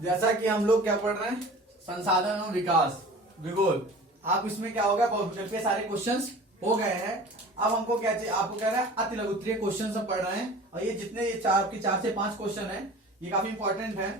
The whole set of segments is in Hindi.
जैसा कि हम लोग क्या पढ़ रहे हैं, संसाधन एवं विकास भूगोल। आप इसमें क्या होगा, बहुविकल्प के सारे क्वेश्चंस हो गए हैं। अब हमको क्या चाहिए, आपको कह रहा है अति लघुत्तरीय क्वेश्चन हम पढ़ रहे हैं, और ये जितने ये 4 से 5 क्वेश्चन है ये काफी इंपॉर्टेंट है।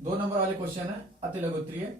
2 नंबर वाले क्वेश्चन है अति लघुत्तरीय।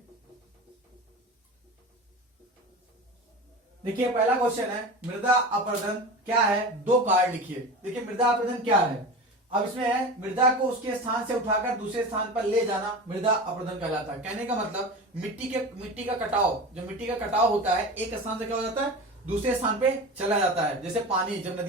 देखिए पहला क्वेश्चन है मृदा अपरदन क्या है, 2 कार्ड लिखिए। देखिए मृदा अपरदन क्या है, अब इसमें है मृदा को उसके स्थान से उठाकर दूसरे स्थान पर ले जाना मृदा अपरदन कहलाता है। कहने का मतलब मिट्टी का कटाव, जो मिट्टी का कटाव होता है एक स्थान से क्या हो जाता है दूसरे स्थान पे चला जाता है। जैसे पानी, जब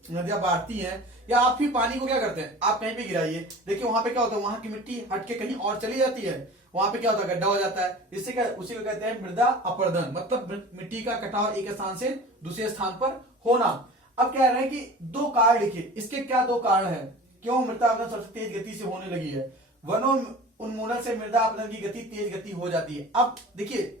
नदियां बढ़ती हैं, या आप भी पानी को क्या करते हैं, आप कहीं पे गिराइए, देखिए वहां पे क्या होता है, वहां की मिट्टी हटके कहीं और चली जाती है, वहां पे क्या होता है गड्ढा हो जाता है। इससे क्या, उसी को कहते हैं मृदा अपरदन, मतलब मिट्टी का कटाव एक स्थान से दूसरे स्थान पर होना। अब कह रहे हैं कि 2 कारण लिखिए, इसके क्या 2 कारण है, क्यों मृदा अपरदन सबसे तेज गति से होने लगी है। वनो उन्मूलन से मृदा अपरदन की गति तेज गति हो जाती है। अब देखिए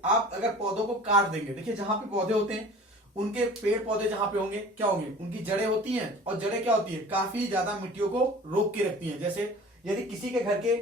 आप अगर पौधों को काट देंगे, देखिए जहां पे पौधे होते हैं, उनके पेड़ पौधे जहां पे होंगे क्या होंगे, उनकी जड़ें होती हैं, और जड़ें क्या होती है काफी ज्यादा मिट्टियों को रोक के रखती हैं। जैसे यदि किसी के घर के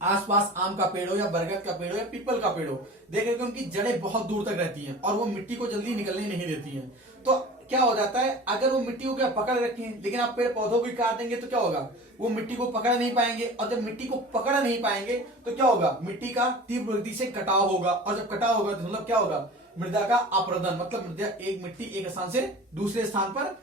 आसपास आम का पेड़ हो, या बरगद का पेड़ हो, या पीपल का पेड़ हो, देखेंगे उनकी जड़ें बहुत दूर तक रहती हैं और वो मिट्टी को जल्दी निकलने नहीं देती हैं। तो क्या हो जाता है, अगर वो मिट्टी को क्या पकड़ रखी है, लेकिन आप पेड़ पौधों को काट देंगे तो क्या होगा, वो मिट्टी को पकड़ नहीं पाएंगे, और जब मिट्टी को पकड़ नहीं पाएंगे तो क्या होगा, मिट्टी का तीव्र गति से कटाव होगा, और जब कटाव होगा तो मतलब क्या होगा, मृदा का अपरदन, मतलब मिट्टी एक स्थान से दूसरे स्थान पर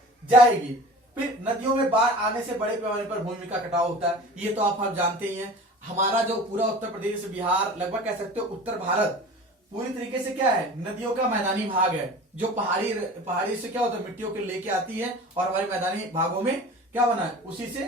जाएगी। फिर नदियों में बाढ़ आने से बड़े पैमाने पर भूमि का कटाव होता है, ये तो आप जानते ही हैं। हमारा जो पूरा उत्तर प्रदेश, बिहार, लगभग कह सकते हो उत्तर भारत पूरी तरीके से क्या है, नदियों का मैदानी भाग है, जो पहाड़ी से क्या होता है मिट्टियों के लेके आती है, और हमारे मैदानी भागों में क्या बना है, उसी से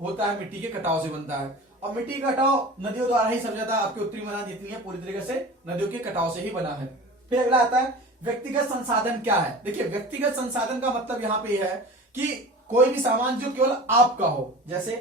होता है, मिट्टी के कटाव से बनता है। और मिट्टी का कटाव नदियों द्वारा ही, सब ज्यादा आपके उत्तरी मैदान जितनी है पूरी तरीके से नदियों के कटाव से ही बना है। फिर अगला आता है व्यक्तिगत संसाधन क्या है। देखिए व्यक्तिगत संसाधन का मतलब यहाँ पे है कि कोई भी सामान जो केवल आपका हो, जैसे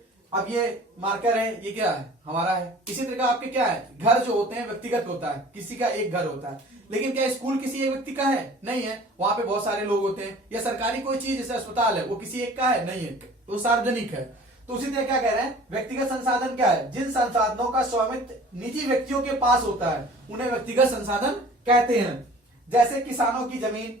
अब ये मार्कर है, ये क्या है हमारा है। इसी तरह का आपके क्या है, घर जो होते हैं व्यक्तिगत होता है, किसी का एक घर होता है, लेकिन क्या स्कूल किसी एक व्यक्ति का है, नहीं है, वहां पे बहुत सारे लोग होते हैं। या सरकारी कोई चीज जैसे अस्पताल है, वो किसी एक का है, नहीं है, वो सार्वजनिक है। तो उसी तरह क्या कह रहे हैं, व्यक्तिगत संसाधन क्या है, जिन संसाधनों का स्वामित्व निजी व्यक्तियों के पास होता है उन्हें व्यक्तिगत संसाधन कहते हैं। जैसे किसानों की जमीन,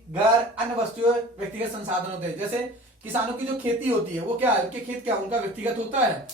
घर, अन्य वस्तुएं व्यक्तिगत संसाधन होते हैं। जैसे किसानों की जो खेती होती है वो क्या है, उनके खेत क्या उनका व्यक्तिगत होता है।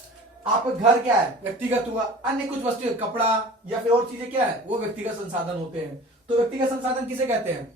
आपका घर क्या है, व्यक्तिगत हुआ। अन्य कुछ वस्तुएं, कपड़ा या फिर और चीजें क्या है, वो व्यक्तिगत संसाधन होते हैं। तो व्यक्तिगत संसाधन किसे कहते हैं,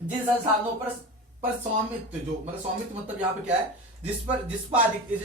जिन संसाधनों पर स्वामित्व, जो मतलब स्वामित्व मतलब यहाँ पे क्या है, जिस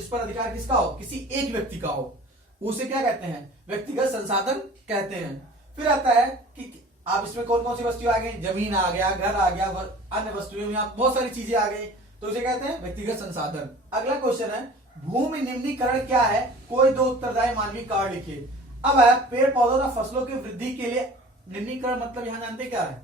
पर अधिकार किसका हो, किसी एक व्यक्ति का हो, उसे क्या कहते हैं, व्यक्तिगत संसाधन कहते हैं। फिर आता है कि आप इसमें कौन कौन सी वस्तुएं आ गई, जमीन आ गया, घर आ गया, अन्य वस्तुएं, यहाँ बहुत सारी चीजें आ गई, तो उसे कहते हैं व्यक्तिगत संसाधन। अगला क्वेश्चन है भूमि निम्नीकरण क्या है, कोई 2 उत्तरदायी मानवीय कारण लिखिए। अब है पेड़ पौधों तथा फसलों की वृद्धि के लिए निम्नीकरण मतलब यहाँ जानते क्या है,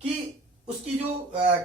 कि उसकी जो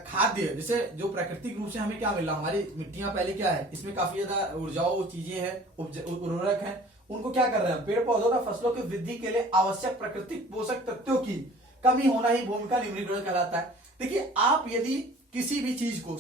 खाद्य, जैसे जो प्राकृतिक रूप से हमें क्या मिला, हमारी मिट्टियां पहले क्या है, इसमें काफी ज्यादा ऊर्जाओं चीजें हैं, उर्वरक हैं, उनको क्या कर रहे हैं, पेड़ पौधों तथा फसलों की वृद्धि के लिए आवश्यक प्राकृतिक पोषक तत्वों की कमी होना ही भूमि का निम्नीकरण कहलाता है। देखिए आप यदि किसी भी चीज को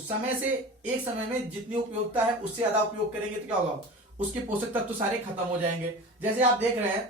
एक समय में जितनी उपयोगिता है उससे ज्यादा उपयोग करेंगे तो क्या होगा, उसके पोषक तत्व सारे खत्म हो जाएंगे। जैसे आप देख रहे हैं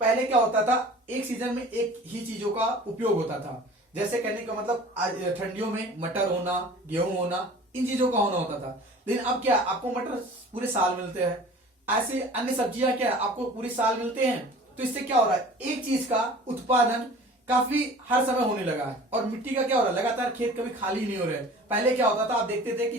पहले क्या होता था, एक सीजन में एक ही चीजों का उपयोग होता था। जैसे कहने का मतलब ठंडियों में मटर होना, गेहूं होना, इन चीजों का होना होता था। लेकिन अब क्या, आपको मटर पूरे साल मिलते हैं, ऐसे अन्य सब्जियां क्या आपको पूरे साल मिलते हैं। तो इससे क्या हो रहा है, एक चीज का उत्पादन काफी हर समय होने लगा है। और मिट्टी का क्या हो रहा है, लगातार खेत कभी खाली नहीं हो रहे। पहले क्या होता था, आप देखते थे कि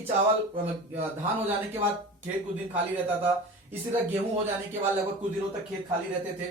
धान हो जाने के बाद खेत कुछ दिन खाली रहता था, इसी तरह गेहूं हो जाने के बाद लगभग कुछ दिनों तक खेत खाली रहते थे।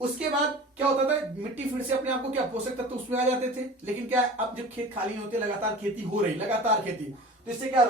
उसके बाद क्या होता था, मिट्टी फिर से अपने आप को क्या पोषक तत्व उसमें आ जाते थे। लेकिन क्या अब जब खेत खाली नहीं होते, लगातार खेती हो रही, लगातार खेती, तो इससे क्या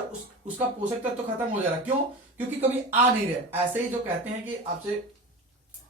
उसका पोषक तत्व खत्म हो जा रहा। क्यों, क्योंकि कभी आ नहीं रहे। ऐसे ही जो कहते हैं कि आपसे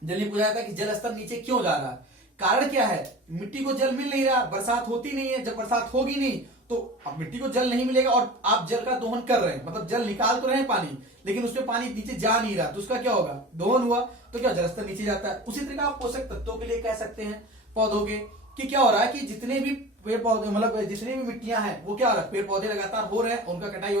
जल्दी पूछा जाता है कि जल स्तर नीचे क्यों जा रहा है, कारण क्या है, मिट्टी को जल मिल नहीं रहा, बरसात होती नहीं है। जब बरसात होगी नहीं तो अब मिट्टी को जल नहीं मिलेगा, और आप जल का दोहन कर रहे हैं, मतलब जल निकाल तो रहे हैं पानी, लेकिन उसमें पानी नीचे जा नहीं रहा, तो उसका क्या होगा, दोहन हुआ तो क्या जल स्तर नीचे जाता है। उसी तरह आप पोषक तत्वों के लिए कह सकते हैं पौधों के कि क्या हो रहा है कि जितने भी पेड़ पौधे मतलब जितनी भी मिट्टियां हैं वो क्या हो रहा है, पेड़ पौधे लगातार हो रहे हैं, उनका कटाई हो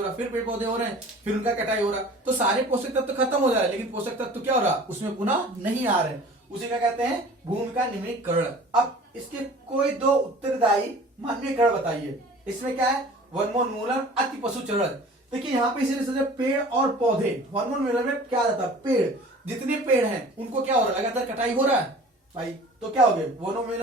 रहा है, फिर पेड़ पौधे हो रहे हैं, फिर उनका कटाई हो रहा है, तो सारे पोषक तत्व खत्म हो जा रहे हैं, लेकिन पोषक तत्व क्या हो रहा है उसमें पुनः नहीं आ रहे, उसे क्या कहते हैं, भूमि का निम्नीकरण। अब इसके कोई दो उत्तरदायी मानवीयकरण बताइए। इसमें क्या है, वनोन्मूलन, अति पशु चरण। देखिए यहाँ पे इसीलिए पेड़ और पौधे, वनोन्मूलन में क्या रहता है, पेड़, जितने पेड़ हैं उनको क्या हो रहा है, लगातार कटाई हो रहा है भाई, तो क्या हो गया, वनोन्मूलन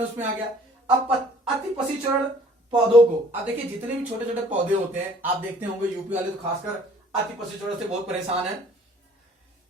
उसमें आ गया। अब अति पशुचरण पौधों को, अब देखिए जितने भी छोटे छोटे पौधे होते हैं, आप देखते होंगे यूपी वाले तो खासकर अति पशुचरण से बहुत परेशान है।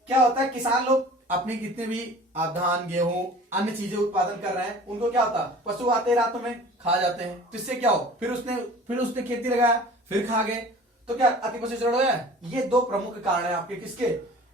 क्या होता है, किसान लोग अपने जितने भी धान गेहूं अन्य चीजें उत्पादन कर रहे हैं, उनको क्या होता है, पशु आते हैं रातों में खा जाते हैं, तो इससे क्या हो, फिर उसने खेती लगाया, फिर खा गए, तो क्या अति पशुचरण हो गया। ये दो प्रमुख कारण है आपके किसके,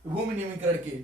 भूमि निम्नीकरण के।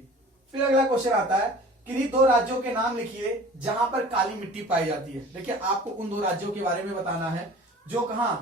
फिर अगला क्वेश्चन आता है, किन्हीं दो राज्यों के नाम लिखिए जहां पर काली मिट्टी पाई जाती है। देखिए आपको उन दो राज्यों के बारे में बताना है जो कहां,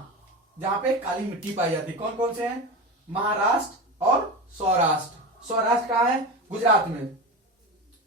जहां पे काली मिट्टी पाई जाती है। कौन कौन से हैं, महाराष्ट्र और सौराष्ट्र। सौराष्ट्र कहां है, गुजरात में।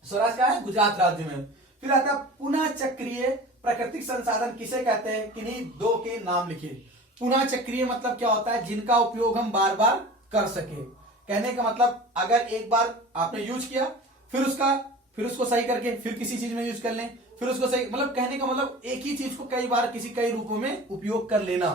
सौराष्ट्र कहां है, गुजरात राज्य में। फिर आता है पुनः चक्रीय प्राकृतिक संसाधन किसे कहते हैं, किन्हीं दो के नाम लिखिए। पुनः चक्रीय मतलब क्या होता है, जिनका उपयोग हम बार बार कर सके। कहने का मतलब अगर एक बार आपने यूज किया, फिर उसको सही करके फिर किसी चीज में यूज कर लें, फिर उसको सही, मतलब कहने का मतलब एक ही चीज को कई बार कई रूपों में उपयोग कर लेना,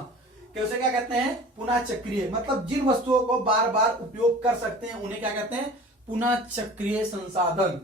उसे क्या कहते हैं, पुनः चक्रीय। मतलब जिन वस्तुओं को बार बार उपयोग कर सकते हैं उन्हें क्या कहते हैं, पुनः चक्रीय संसाधन।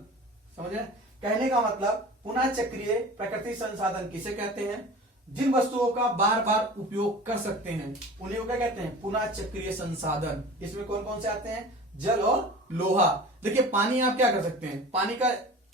समझे, कहने का मतलब पुनः चक्रीय प्राकृतिक संसाधन किसे कहते हैं, जिन वस्तुओं का बार बार उपयोग कर सकते हैं उन्हें क्या कहते हैं, पुनः चक्रीय संसाधन। इसमें कौन कौन से आते हैं, जल और लोहा। देखिए पानी आप क्या कर सकते हैं, पानी का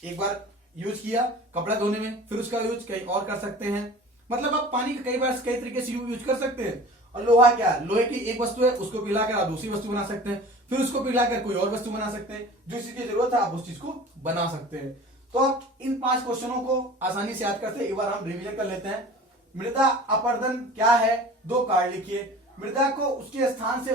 एक बार यूज किया कपड़ा धोने में, फिर उसका यूज कहीं और कर सकते हैं। मतलब आप पानी का कई बार कई तरीके से यूज कर सकते हैं। और लोहा क्या है, लोहे की एक वस्तु है, उसको पिघलाकर आप दूसरी वस्तु बना सकते हैं, फिर उसको पिघलाकर कोई और वस्तु बना सकते हैं, जो चीज की जरूरत है आप उस चीज को बना सकते हैं। तो आप इन 5 क्वेश्चनों को आसानी से याद करते हैं। एक बार हम रिविजन कर लेते हैं। मृदा अपरदन क्या है, 2 कार्य लिखिए। मृदा को उसके स्थान से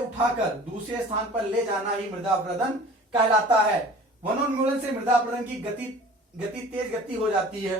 उठाकर दूसरे स्थान पर ले जाना ही मृदा अपरदन कहलाता है। वनोन्मूलन से मृदा अपरदन की गति तेज गति हो जाती है।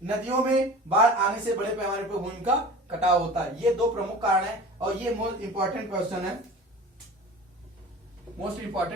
नदियों में बाढ़ आने से बड़े पैमाने पर भूमि का कटाव होता है। ये 2 प्रमुख कारण है और ये मोस्ट इंपॉर्टेंट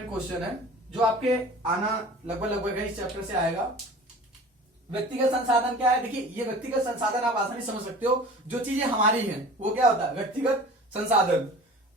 क्वेश्चन है जो आपके आना लगभग इस चैप्टर से आएगा। व्यक्तिगत संसाधन क्या है, देखिए ये व्यक्तिगत संसाधन आप आसानी समझ सकते हो, जो चीजें हमारी हैं वो क्या होता है, व्यक्तिगत संसाधन।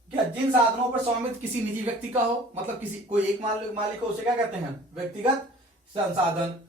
क्या, जिन साधनों पर स्वामित्व किसी निजी व्यक्ति का हो, मतलब कोई एक मालिक हो, उसे क्या कहते हैं, व्यक्तिगत संसाधन।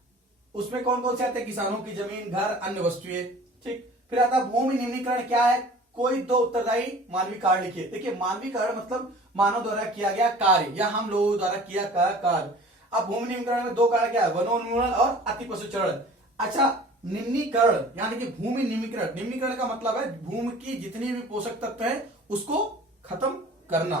उसमें कौन कौन से आते हैं, किसानों की जमीन, घर, अन्य वस्तुएं। ठीक, फिर आता है भूमि निम्नीकरण क्या है, कोई 2 उत्तरदायी मानवीय कार्य लिखिए। देखिए मानवीय कार्य मतलब मानव द्वारा किया गया कार्य या हम लोगों द्वारा किया गया कार्य। अब भूमि निम्नीकरण में 2 कार्य क्या है, वनोन्मूलन और अति पशुचरण। अच्छा, निम्नीकरण यानी कि भूमि निम्नीकरण, निम्नीकरण का मतलब है भूमि की जितनी भी पोषक तत्व है उसको खत्म करना।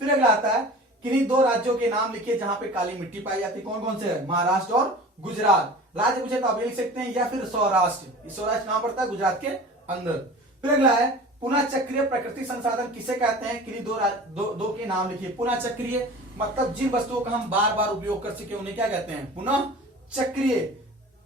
फिर अगला आता है, किन्हीं 2 राज्यों के नाम लिखिए जहां पे काली मिट्टी पाई जाती है। कौन कौन से है, महाराष्ट्र और गुजरात। राज्य पूछे तो आप लिख सकते हैं या फिर सौराष्ट्र। सौराष्ट्र कहां पड़ता है, गुजरात के अंदर। फिर अगला है, पुनः चक्रीय प्राकृतिक संसाधन किसे कहते हैं, किन्हीं दो के नाम लिखिए। पुनः चक्रीय मतलब जिन वस्तुओं का हम बार बार उपयोग कर सके उन्हें क्या कहते हैं, पुनः चक्रीय।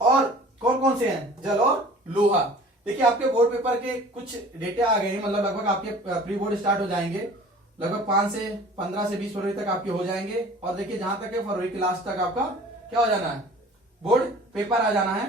और कौन कौन से हैं, जल और लोहा। देखिए आपके बोर्ड पेपर के कुछ डेटे आ गए हैं, मतलब लगभग आपके प्री बोर्ड स्टार्ट हो जाएंगे, लगभग 15 से 20 फरवरी तक आपके हो जाएंगे। और देखिए जहां तक है फरवरी के लास्ट तक आपका क्या हो जाना है, बोर्ड पेपर आ जाना है।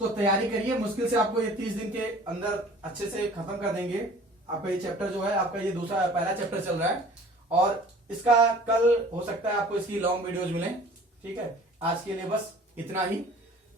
तो तैयारी करिए, मुश्किल से आपको ये 30 दिन के अंदर अच्छे से खत्म कर देंगे। आपका ये चैप्टर जो है, आपका ये पहला चैप्टर चल रहा है और इसका कल हो सकता है आपको इसकी लॉन्ग वीडियोज मिले। ठीक है, आज के लिए बस इतना ही।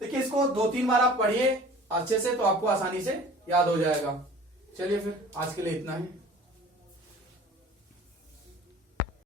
देखिए इसको 2-3 बार आप पढ़िए अच्छे से, तो आपको आसानी से याद हो जाएगा। चलिए फिर आज के लिए इतना ही।